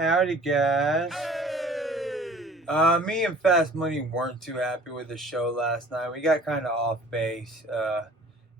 Howdy, guys. Me and Fast Money weren't too happy with the show last night. We got kind of off base.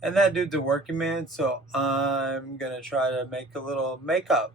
And that dude's a working man, so I'm gonna try to make a little makeup.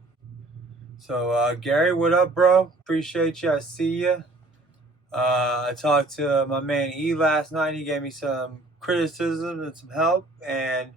So, Gary, what up, bro? Appreciate you. I see you. I talked to my man E last night. He gave me some criticism and some help, and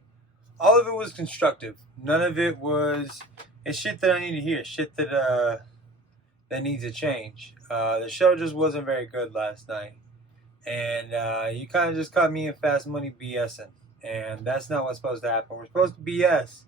all of it was constructive. None of it was it's shit that I need to hear. Shit that needs a change. The show just wasn't very good last night, and you kind of just caught me in Fast Money BSing, and that's not what's supposed to happen. We're supposed to BS,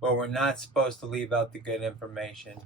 but we're not supposed to leave out the good information.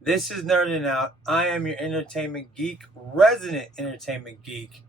This is Nerding Out. I am your entertainment geek, resident entertainment geek,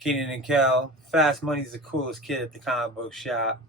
Keenan and Kel. Fast Money's the coolest kid at the comic book shop.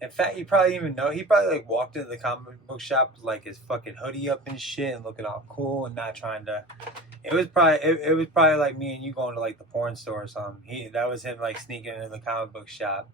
In fact, you probably even know he probably walked into the comic book shop with his fucking hoodie up and shit and looking all cool and not trying to. It was probably like me and you going to the porn store or something. That was him sneaking into the comic book shop,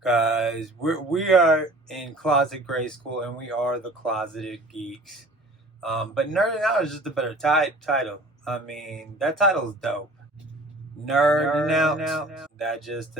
cause we are in closet grade school and we are the closeted geeks. But Nerding Out is just a better title. I mean, that title's dope. Nerding Out. That just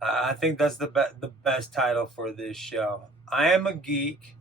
I think that's the best title for this show. I am a geek.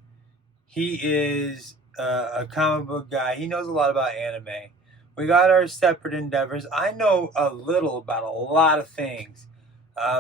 He is a comic book guy. He knows a lot about anime. We got our separate endeavors. I know a little about a lot of things.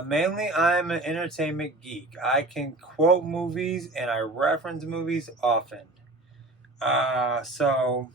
Mainly, I'm an entertainment geek. I can quote movies and I reference movies often. So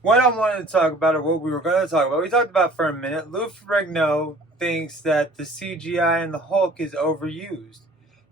what I wanted to talk about, or what we were going to talk about, we talked about for a minute. Lou Ferrigno thinks that the CGI in the Hulk is overused.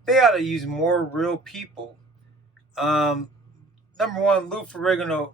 They ought to use more real people. Number one, Lou Ferrigno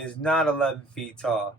is not 11 feet tall.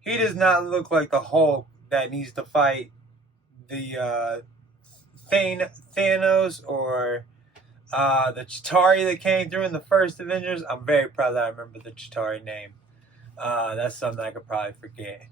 He does not look like the Hulk that needs to fight the Thanos or the Chitauri that came through in the first Avengers. I'm very proud that I remember the Chitauri name. That's something I could probably forget.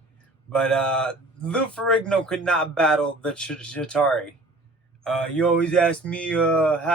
But Lou Ferrigno could not battle the Chitauri. You always ask me how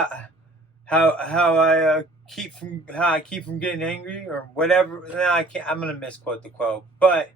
I keep from getting angry or whatever. No, I can't. I'm gonna misquote the quote, but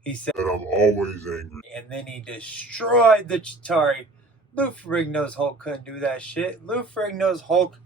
he said that I'm always angry, and then he destroyed the Chitauri. Lou Ferrigno's Hulk couldn't do that shit. Lou Ferrigno's Hulk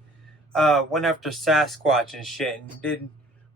went after Sasquatch and shit and did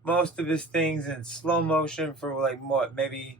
most of his things in slow motion for maybe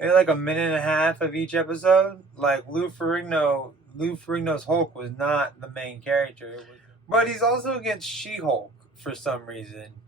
a minute and a half of each episode. Lou Ferrigno's Hulk was not the main character, but he's also against She Hulk for some reason.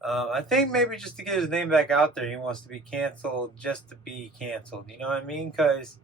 I think maybe just to get his name back out there, he wants to be canceled just to be canceled. You know what I mean? Because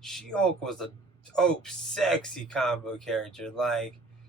She Hulk was a dope, sexy comic book character.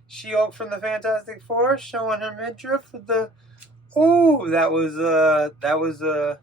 She Hulk from the Fantastic Four, showing her midriff with the. Ooh, that was a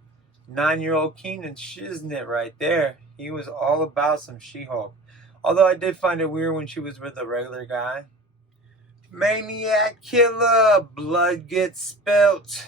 9-year-old Keenan Shiznit right there. He was all about some She Hulk. Although I did find it weird when she was with a regular guy. Maniac killer, blood gets spilt.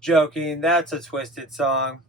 Joking, that's a Twisted song.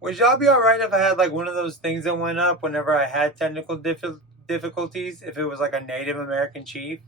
Would y'all be alright if I had one of those things that went up whenever I had technical difficulties? If it was a Native American chief?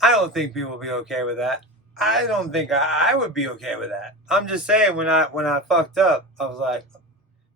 I don't think people would be okay with that. I don't think I would be okay with that. I'm just saying, when I fucked up, I was like,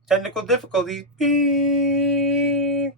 technical difficulties. Beep.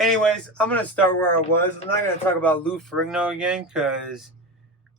Anyways, I'm going to start where I was. I'm not going to talk about Lou Ferrigno again because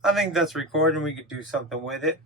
I think that's recorded and we could do something with it.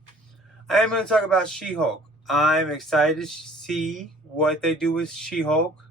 I am going to talk about She Hulk. I'm excited to see what they do with She Hulk.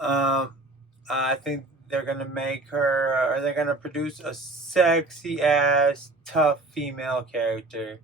I think they're going to make her, or they're going to produce a sexy ass, tough female character.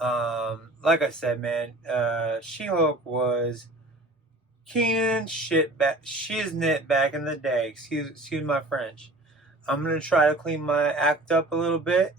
Like I said, man, She Hulk was Keenan Shiznit back in the day. Excuse my French. I'm going to try to clean my act up a little bit,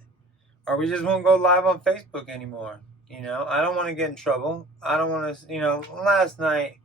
or we just won't go live on Facebook anymore. I don't want to get in trouble. I don't want to, last night,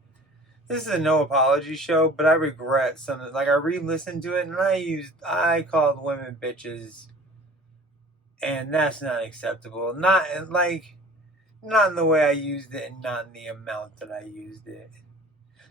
this is a no apology show, but I regret something. I re-listened to it and I called women bitches, and that's not acceptable. Not in the way I used it, and not in the amount that I used it.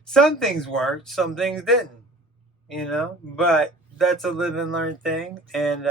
Some things worked, some things didn't, but that's a live and learn thing. And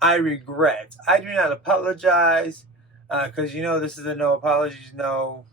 I regret. I do not apologize, because this is a no apologies, no,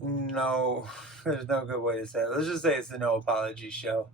there's no good way to say it. Let's just say it's a no apology show.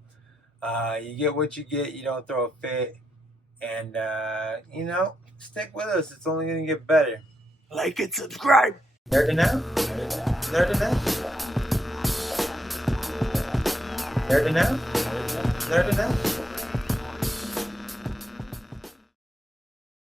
You get what you get. You don't throw a fit. And, stick with us. It's only going to get better. Like and subscribe. Nerding out. Nerding out. Nerding out. Nerding out.